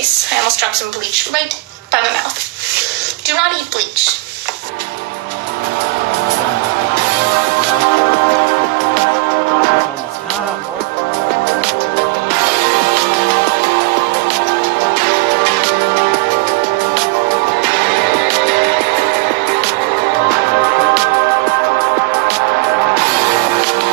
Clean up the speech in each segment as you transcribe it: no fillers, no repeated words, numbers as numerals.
face. I almost dropped some bleach right by my mouth. Do not eat bleach.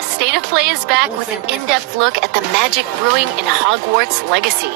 State of Play is back with an in-depth look at the magic brewing in Hogwarts Legacy.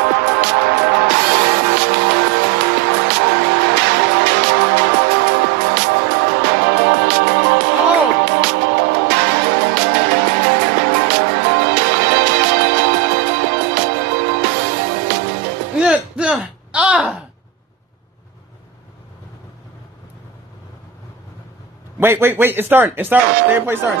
Wait, it's starting. State of Play starting.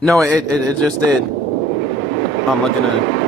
No, it just did. I'm looking at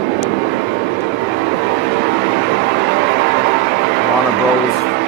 Warner Bros.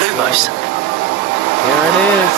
Lumos. Here it is.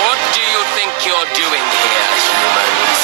What do you think you're doing here, humans?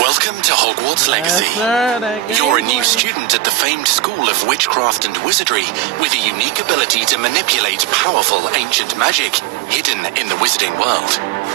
Welcome to Hogwarts Legacy. Yes, sir, that game You're a new works. student at the famed School of Witchcraft and Wizardry with a unique ability to manipulate powerful ancient magic hidden in the wizarding world.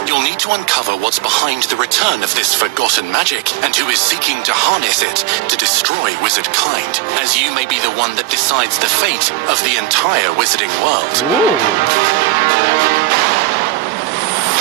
You'll need to uncover what's behind the return of this forgotten magic and who is seeking to harness it to destroy wizard kind, as you may be the one that decides the fate of the entire wizarding world.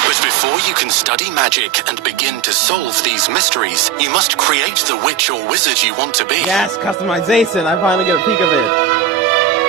But before you can study magic and begin to solve these mysteries, you must create the witch or wizard you want to be. Yes, customization. I finally get a peek of it.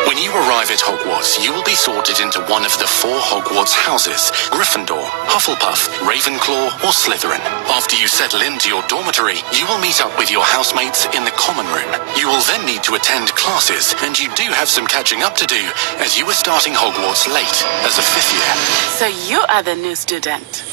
When you arrive at Hogwarts, you will be sorted into one of the 4 Hogwarts houses: Gryffindor, Hufflepuff, Ravenclaw, or Slytherin. After you settle into your dormitory, you will meet up with your housemates in the common room. You will then need to attend classes, and you do have some catching up to do, as you are starting Hogwarts late, as a 5th year. So you are the new student.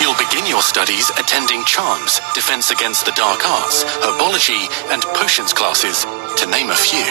You'll begin your studies attending Charms, Defense Against the Dark Arts, Herbology, and Potions classes, to name a few.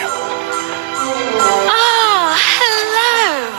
Ah, hello.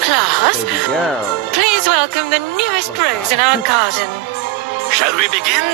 Class, Baby girl. please welcome the newest rose in our garden. Shall we begin?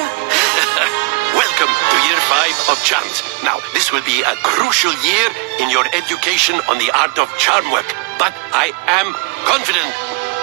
Welcome to year 5 of Charms. Now, this will be a crucial year in your education on the art of charm work. But I am confident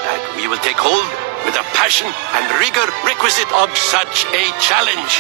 that we will take hold with the passion and rigor requisite of such a challenge.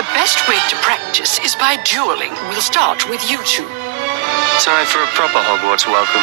The best way to practice is by dueling. We'll start with you two. Time for a proper Hogwarts welcome.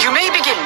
You may begin.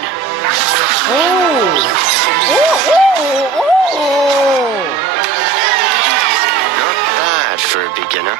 Not bad for a beginner.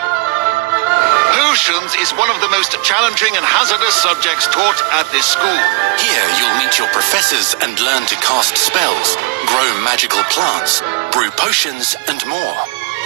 Potions is one of the most challenging and hazardous subjects taught at this school. Here, you'll meet your professors and learn to cast spells, grow magical plants, brew potions, and more.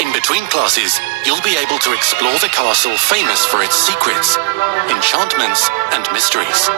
In between classes, you'll be able to explore the castle famous for its secrets, enchantments, and mysteries.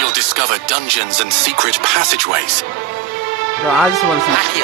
You'll discover dungeons and secret passageways, Bro, I just want to see.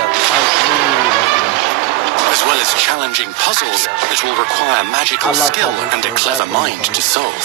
as well as challenging puzzles that will require magical I love skill puzzles, and a so clever that's mind to solve.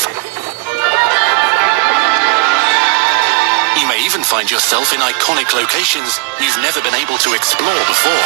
You may even find yourself in iconic locations you've never been able to explore before.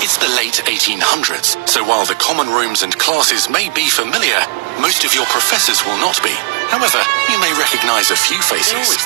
It's the late 1800s, so while the common rooms and classes may be familiar, most of your professors will not be. However, you may recognize a few faces.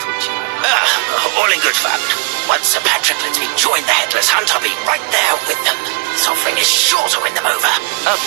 All in good fun. Once Sir Patrick lets me join the Headless Hunt, I'll be right there with them. This offering is sure to win them over.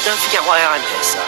Don't forget why I'm here, sir.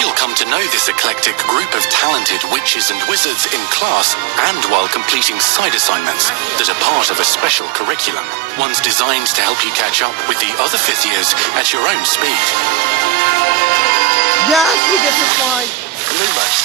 You'll come to know this eclectic group of talented witches and wizards in class and while completing side assignments that are part of a special curriculum. One's designed to help you catch up with the other 5th years at your own speed. Yes, we get to fly. Lumos.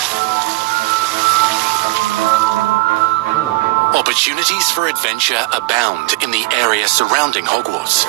Opportunities for adventure abound in the area surrounding Hogwarts.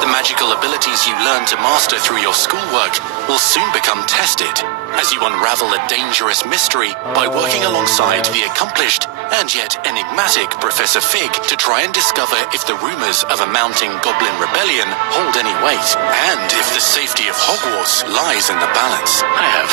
The magical abilities you learn to master through your schoolwork will soon become tested as you unravel a dangerous mystery by working alongside the accomplished and yet enigmatic Professor Fig to try and discover if the rumors of a mounting goblin rebellion hold any weight and if the safety of Hogwarts lies in the balance. I have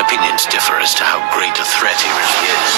opinions differ as to how great a threat he really is.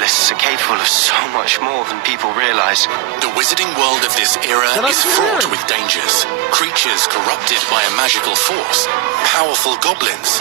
Wireless is a cave full of so much more than people realize. The wizarding world of this era is fraught with dangers. Creatures corrupted by a magical force, powerful goblins,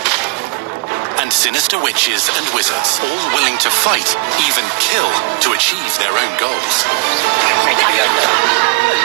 and sinister witches and wizards, all willing to fight, even kill, to achieve their own goals.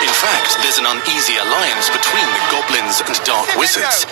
In fact, there's an uneasy alliance between the goblins and dark wizards.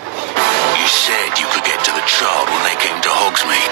You said you could get to the child when they came to Hogsmeade,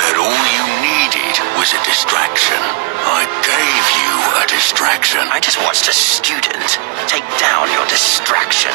but all you needed was a distraction. I gave you a distraction. I just watched a student take down your distraction.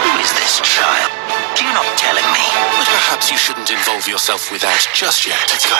Who is this child? You're not telling me. But perhaps you shouldn't involve yourself with that just yet. Let's go.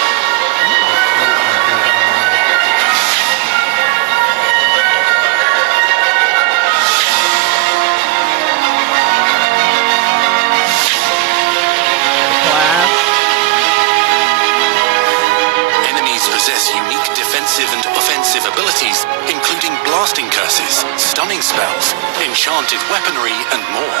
Unique defensive and offensive abilities, including blasting curses, stunning spells, enchanted weaponry, and more.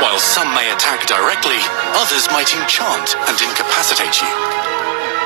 While some may attack directly, others might enchant and incapacitate you.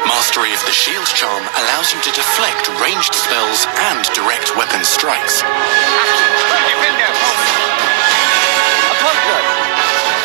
Mastery of the shield charm allows you to deflect ranged spells and direct weapon strikes.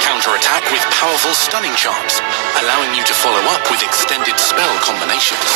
Counterattack with powerful stunning charms, allowing you to follow up with extended spell combinations.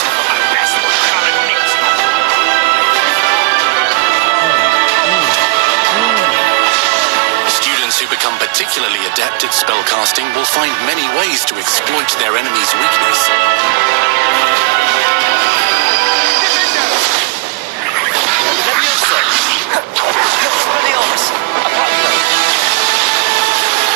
Students who become particularly adept at spellcasting will find many ways to exploit their enemy's weakness.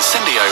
Incendio.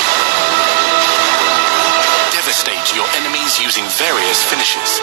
Devastate your enemies using various finishes.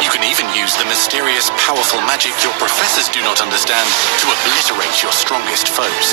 You can even use the mysterious, powerful magic your professors do not understand to obliterate your strongest foes.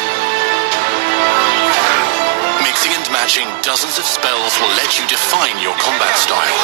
Mixing and matching dozens of spells will let you define your combat style.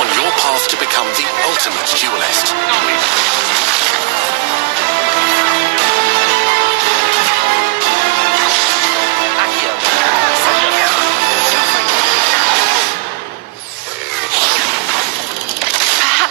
On your path to become the ultimate duelist.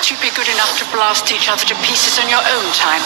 You'd be good enough to blast each other to pieces on your own time.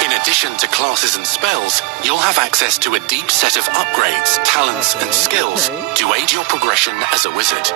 In addition to classes and spells, you'll have access to a deep set of upgrades, talents, and skills to aid your progression as a wizard.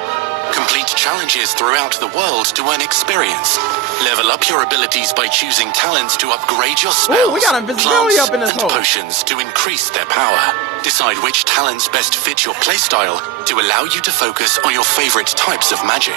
Complete challenges throughout the world to earn experience. Level up your abilities by choosing talents to upgrade your spells, we got invisibility up in this and hole. potions to increase their power. Decide which talents best fit your playstyle to allow you to focus on your favorite types of magic.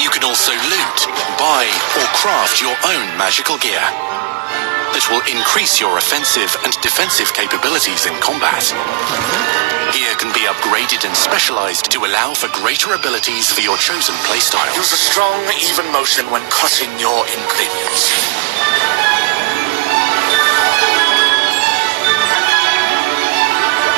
You can also loot, buy, or craft your own magical gear that will increase your offensive and defensive capabilities in combat. Gear can be upgraded and specialized to allow for greater abilities for your chosen playstyle. Use a strong, even motion when cutting your ingredients.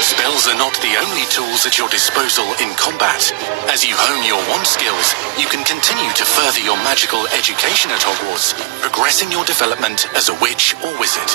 Spells are not the only tools at your disposal in combat. As you hone your wand skills, you can continue to further your magical education at Hogwarts, progressing your development as a witch or wizard.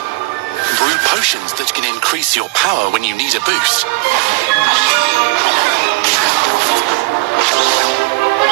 Brew potions that can increase your power when you need a boost.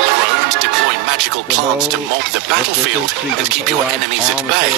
Grow and deploy magical plants to mob the battlefield and keep your enemies at bay.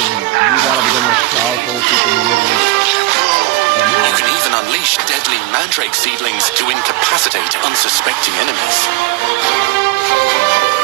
You can even unleash deadly mandrake seedlings to incapacitate unsuspecting enemies.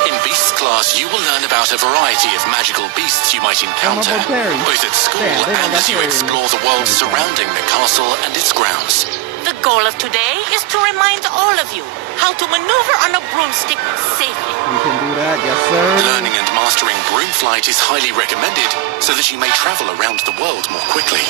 In Beasts class, you will learn about a variety of magical beasts you might encounter, both at school and as you explore the world surrounding the castle and its grounds. The goal of today is to remind all of you how to maneuver on a broomstick safely. You can do that, yes sir. Learning and mastering broom flight is highly recommended so that you may travel around the world more quickly.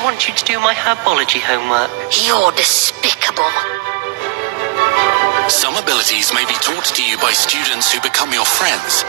I want you to do my herbology homework. You're despicable. Some abilities may be taught to you by students who become your friends.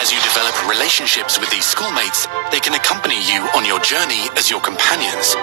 As you develop relationships with these schoolmates, they can accompany you on your journey as your companions.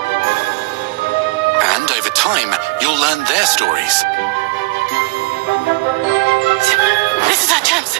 And over time, you'll learn their stories. This is our chance.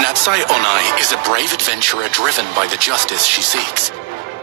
Natsai Onai is a brave adventurer driven by the justice she seeks.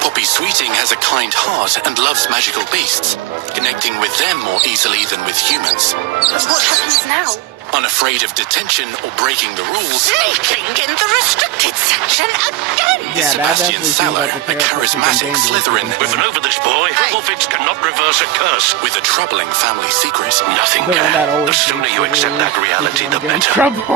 Poppy Sweeting has a kind heart and loves magical beasts, connecting with them more easily than with humans. What happens now? Unafraid of detention or breaking the rules, Sneaking in the restricted section again. Yeah, that Sebastian definitely seems Saller, like a charismatic Slytherin With an over this boy, Hufflepuffs cannot reverse a curse. with a troubling family secret. Nothing They're that can. always The sooner you accept that reality, the get in better. trouble.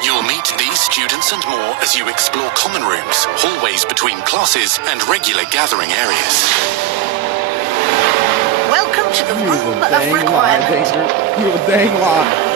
You'll meet these students and more as you explore common rooms, hallways between classes, and regular gathering areas. Welcome to the You room a of dang lie, requirement. Danger. You a dang lie.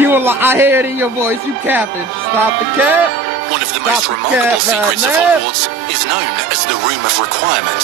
You a lie. I hear it in your voice. You capping. Stop the cap. One of the Stop most the remarkable cat, secrets of man. Hogwarts is known as the Room of Requirement.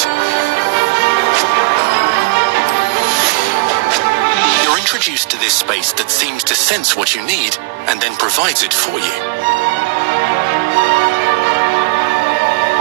You're introduced to this space that seems to sense what you need and then provides it for you.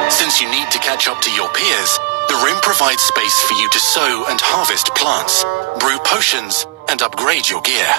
Since you need to catch up to your peers, the room provides space for you to sow and harvest plants, brew potions, and upgrade your gear.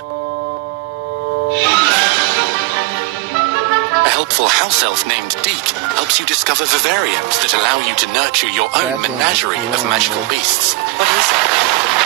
A helpful house elf named Deke helps you discover vivariums that allow you to nurture your own menagerie of magical beasts. What is it?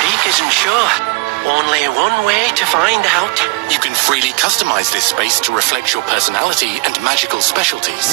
Deke isn't sure. Only one way to find out. You can freely customize this space to reflect your personality and magical specialties.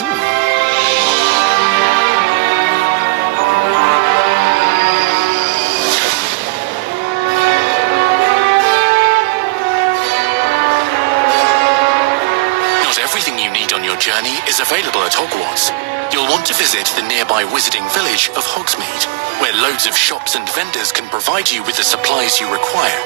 Not everything you need on your journey is available at Hogwarts. You'll want to visit the nearby wizarding village of Hogsmeade, where loads of shops and vendors can provide you with the supplies you require.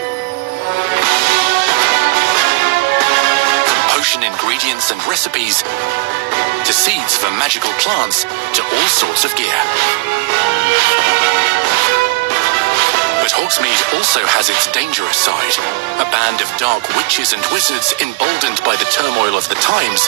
From potion ingredients and recipes, to seeds for magical plants, to all sorts of gear. But Hogsmeade also has its dangerous side. A band of dark witches and wizards emboldened by the turmoil of the times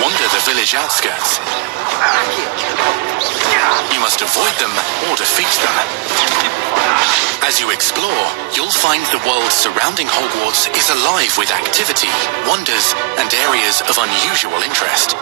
wander the village outskirts. You must avoid them or defeat them. As you explore, you'll find the world surrounding Hogwarts is alive with activity, wonders, and areas of unusual interest.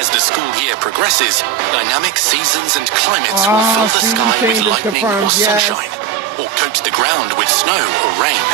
As the school year progresses, dynamic seasons and climates will fill the season sky with changes lightning or confirmed, yes. sunshine, or coat the ground with snow or rain.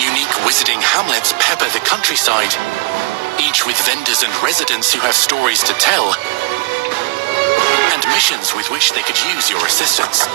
Unique wizarding hamlets pepper the countryside, each with vendors and residents who have stories to tell, and missions with which they could use your assistance.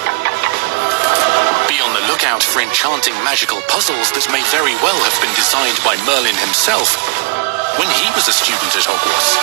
Be on the lookout for enchanting magical puzzles that may very well have been designed by Merlin himself when he was a student at Hogwarts.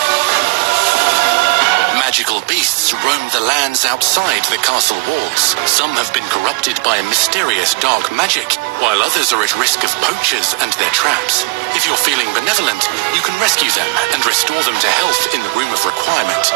Magical beasts roam the lands outside the castle walls. Some have been corrupted by a mysterious dark magic, while others are at risk of poachers and their traps. If you're feeling benevolent, you can rescue them and restore them to health in the Room of Requirement.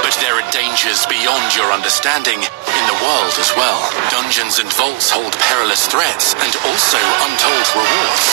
But there are dangers beyond your understanding in the world as well. Dungeons and vaults hold perilous threats and also untold rewards.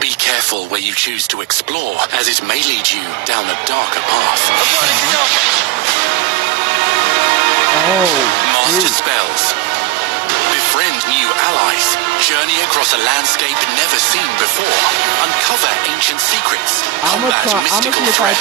Be careful where you choose to explore, as it may lead you down a darker path. Master spells. Befriend new allies. Journey across a landscape never seen before. Uncover ancient secrets. Combat mystical threats.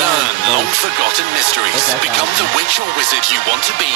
Learn long-forgotten mysteries. Become the witch or wizard you want to be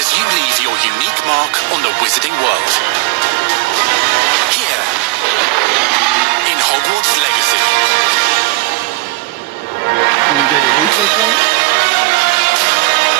as you leave your unique mark on the wizarding world. Here, in Hogwarts Legacy. Did you get a research one?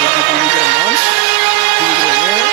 Did you get a month? Did you get a year?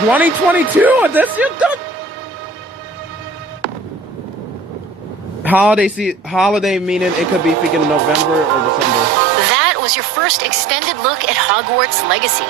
2022? That's your holiday meaning it could be freaking November or December. That was your first extended look at Hogwarts Legacy.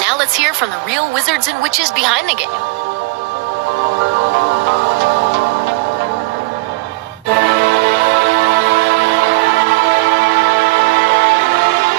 Now let's hear from the real wizards and witches behind the game.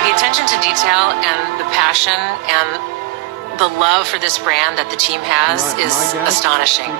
The attention to detail detail and the passion and the love for this brand that the team has is astonishing.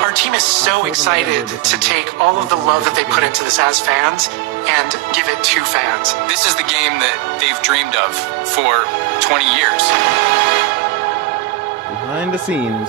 Our team is so excited to take all of the love that they put into this as fans and give it to fans. This is the game that they've dreamed of for 20 years. Behind the scenes.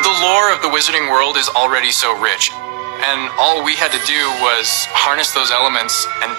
The lore of the Wizarding World is already so rich, and all we had to do was harness those elements and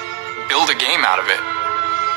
build a game out of it.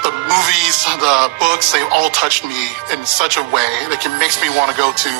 The movies, the books, they all touched me in such a way that it makes me want to go to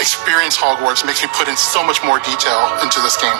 experience Hogwarts, makes me put in so much more detail into this game.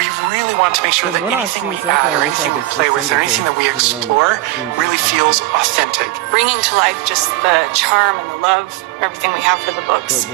We really want to make sure that anything we add or anything we play with or anything that we explore really feels authentic. Bringing to life just the charm and the love, everything we have for the books,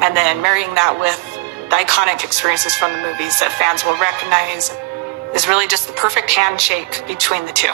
and then marrying that with the iconic experiences from the movies that fans will recognize is really just the perfect handshake between the two.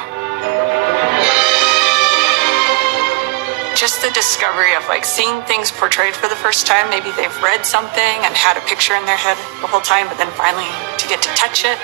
Just the discovery of like seeing things portrayed for the first time. Maybe they've read something and had a picture in their head the whole time, but then finally to get to touch it,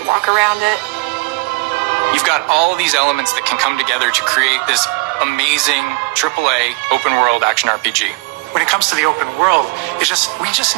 to walk around it. You've got all of these elements that can come together to create this amazing AAA open world action RPG. When it comes to the open world, we just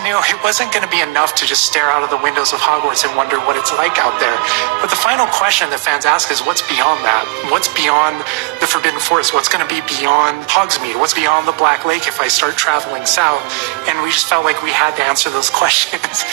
knew it wasn't going to be enough to just stare out of the windows of Hogwarts and wonder what it's like out there. But the final question that fans ask is, what's beyond that? What's beyond the Forbidden Forest? What's going to be beyond Hogsmeade? What's beyond the Black Lake if I start traveling south? And we just felt like we had to answer those questions.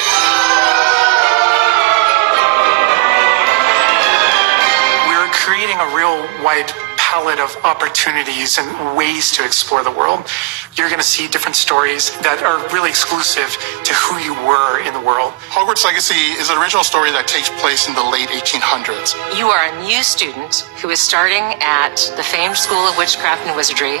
We're creating a real wide palette of opportunities and ways to explore the world. You're going to see different stories that are really exclusive to who you were in the world. Hogwarts Legacy is an original story that takes place in the late 1800s. You are a new student who is starting at the famed School of Witchcraft and Wizardry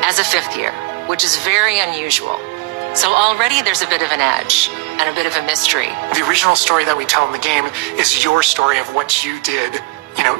as a 5th year, which is very unusual. So already there's a bit of an edge and a bit of a mystery. The original story that we tell in the game is your story of what you did,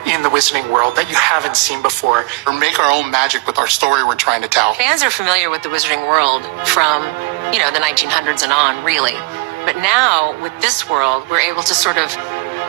in the Wizarding World that you haven't seen before. Or make our own magic with our story we're trying to tell. Fans are familiar with the Wizarding World from, the 1900s and on, really. But now, with this world, we're able to sort of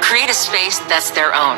create a space that's their own.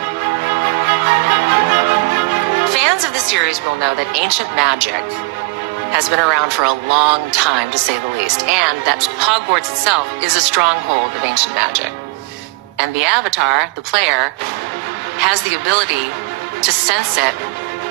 Fans of the series will know that ancient magic has been around for a long time, to say the least, and that Hogwarts itself is a stronghold of ancient magic. And the Avatar, the player, has the ability to sense it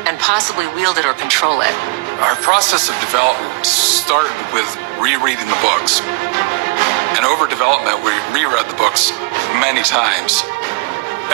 and possibly wield it or control it. Our process of development started with rereading the books. And over development, we reread the books many times.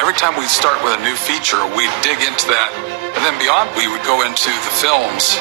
Every time we'd start with a new feature, we'd dig into that. And then beyond, we would go into the films.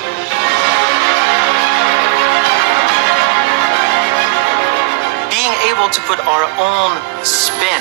Being able to put our own spin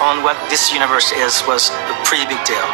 on what this universe is was a pretty big deal.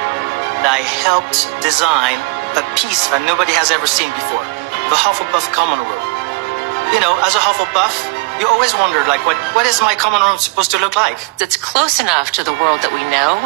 I helped design a piece that nobody has ever seen before, the Hufflepuff common room. As a Hufflepuff, you always wondered, what is my common room supposed to look like? It's close enough to the world that we know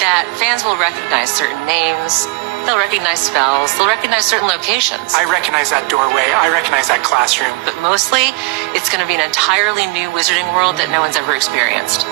that fans will recognize certain names, they'll recognize spells, they'll recognize certain locations. I recognize that doorway, I recognize that classroom. But mostly, it's going to be an entirely new Wizarding World that no one's ever experienced.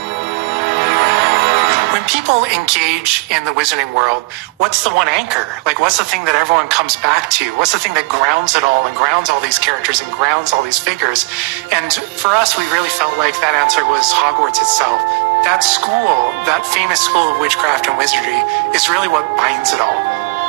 When people engage in the Wizarding World, what's the one anchor? What's the thing that everyone comes back to? What's the thing that grounds it all and grounds all these characters and grounds all these figures? And for us, we really felt like that answer was Hogwarts itself. That school, that famous School of Witchcraft and Wizardry, is really what binds it all.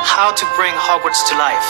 How to bring Hogwarts to life.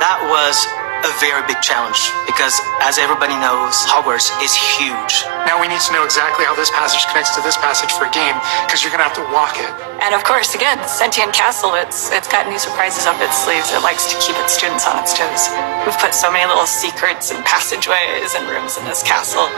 That was a very big challenge because, as everybody knows, Hogwarts is huge. Now we need to know exactly how this passage connects to this passage for a game because you're going to have to walk it. And of course, again, Sentient Castle, it's got new surprises up its sleeves. It likes to keep its students on its toes. We've put so many little secrets and passageways and rooms in this castle.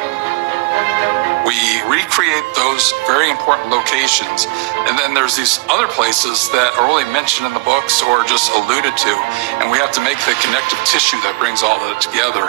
We recreate those very important locations, and then there's these other places that are only mentioned in the books or just alluded to, and we have to make the connective tissue that brings all of it together.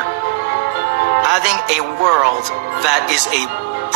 Having a world that is a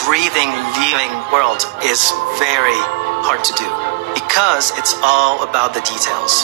breathing, living world is very hard to do because it's all about the details.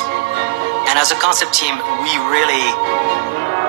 And as a concept team, we really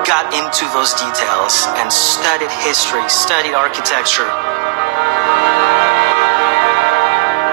got into those details and studied history, studied architecture.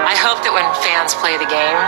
I hope that when fans play the game,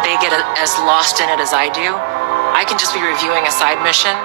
they get as lost in it as I do. I can just be reviewing a side mission,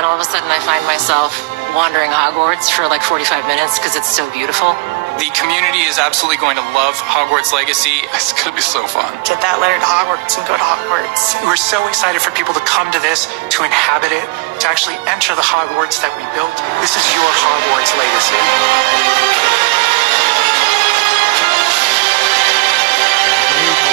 and all of a sudden I find myself wandering Hogwarts for like 45 minutes because it's so beautiful. The community is absolutely going to love Hogwarts Legacy. It's going to be so fun. Get that letter to Hogwarts and go to Hogwarts. We're so excited for people to come to this, to inhabit it, to actually enter the Hogwarts that we built. This is your Hogwarts Legacy.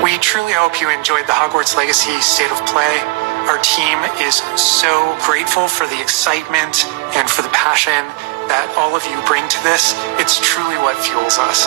We truly hope you enjoyed the Hogwarts Legacy State of Play. Our team is so grateful for the excitement and for the passion that all of you bring to this. It's truly what fuels us.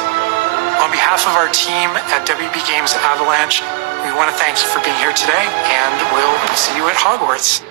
On behalf of our team at WB Games Avalanche, we want to thank you for being here today, and we'll see you at Hogwarts.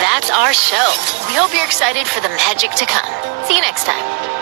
That's our show. We hope you're excited for the magic to come. See you next time.